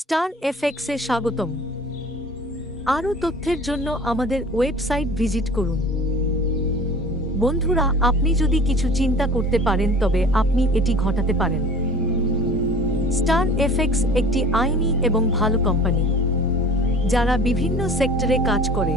Star এফএক্সে স্বাগতম। আরও তথ্যের জন্য আমাদের ওয়েবসাইট ভিজিট করুন। বন্ধুরা, আপনি যদি কিছু চিন্তা করতে পারেন তবে আপনি এটি ঘটাতে পারেন। স্টার এফএক্স একটি আইনি এবং ভালো কোম্পানি যারা বিভিন্ন সেক্টরে কাজ করে।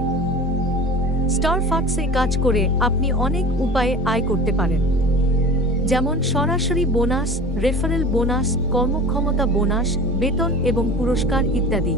স্টার ফাক্সে কাজ করে আপনি অনেক উপায়ে আয় করতে পারেন, যেমন সরাসরি বোনাস, রেফারেল বোনাস, কর্মক্ষমতা বোনাস, বেতন এবং পুরস্কার ইত্যাদি।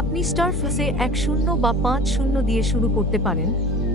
আপনি স্টার ফাক্সে 10 বা 50 দিয়ে শুরু করতে পারেন,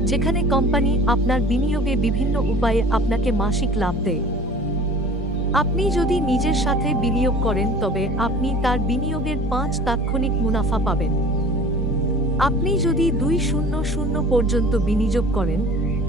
যেখানে কোম্পানি আপনার বিনিয়োগে বিভিন্ন উপায়ে আপনাকে মাসিক লাভ দেয়। আপনি যদি নিজের সাথে বিনিয়োগ করেন তবে আপনি তার বিনিয়োগের 5 তাৎক্ষণিক মুনাফা পাবেন। আপনি যদি 200 পর্যন্ত বিনিয়োগ করেন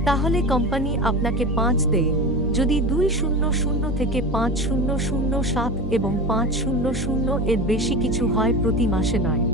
তাহলে কোম্পানি আপনাকে 5 দেয়। যদি 200 থেকে 5007 এবং 500 এর বেশি কিছু হয় প্রতি মাসে নয়।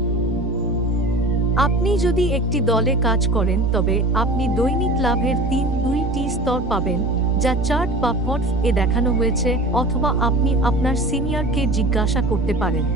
আপনি যদি একটি দলে কাজ করেন তবে আপনি দৈনিক লাভের 2টি স্তর পাবেন, যা চার্ট বা পটফ এ দেখানো হয়েছে, অথবা আপনি আপনার সিনিয়রকে জিজ্ঞাসা করতে পারেন।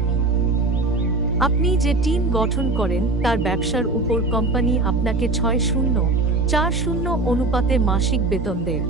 আপনি যে টিম গঠন করেন তার ব্যবসার উপর কোম্পানি আপনাকে 6040 অনুপাতে মাসিক বেতন দেয়।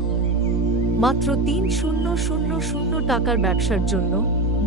মাত্র 3000 টাকার ব্যবসার জন্য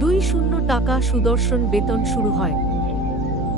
20 টাকা সুদর্শন বেতন শুরু হয়।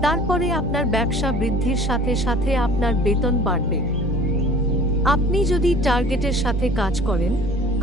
তারপরে আপনার ব্যবসা বৃদ্ধির সাথে সাথে আপনার বেতন বাড়বে। আপনি যদি টার্গেটের সাথে কাজ করেন,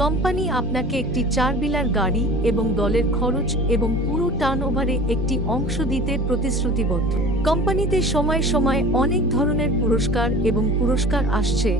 কোম্পানি আপনাকে একটি 4 বিলার গাড়ি এবং দলের খরচ এবং পুরো টার্নওভারে একটি অংশ দিতে প্রতিশ্রুতিবদ্ধ। কোম্পানিতে সময় সময় অনেক ধরনের পুরস্কার এবং পুরস্কার আসছে,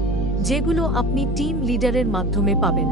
যেগুলো আপনি টিম লিডারের মাধ্যমে পাবেন।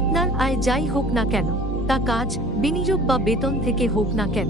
আপনার আয় যাই হোক না কেন, তা কাজ, বিনিয়োগ বা বেতন থেকে হোক না কেন,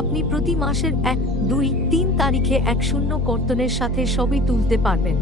আপনি প্রতি মাসের 1, 2, 3 তারিখে 10 কর্তনের সাথে সবই তুলতে পারবেন,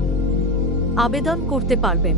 আবেদন করতে পারবেন,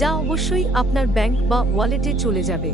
যা অবশ্যই আপনার ব্যাংক বা ওয়ালেটে চলে যাবে।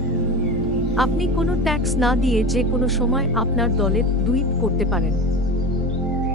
আপনি কোনো ট্যাক্স না দিয়ে যে কোনো সময় আপনার দলে দুইপ করতে পারেন।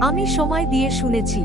আমি সময় দিয়ে শুনেছি,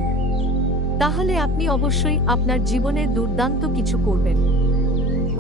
তাহলে আপনি অবশ্যই আপনার জীবনে দুর্দান্ত কিছু করবেন।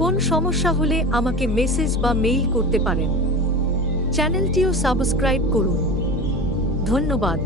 কোন সমস্যা হলে আমাকে মেসেজ বা মেইল করতে পারেন। চ্যানেলটিও সাবস্ক্রাইব করুন। ধন্যবাদ।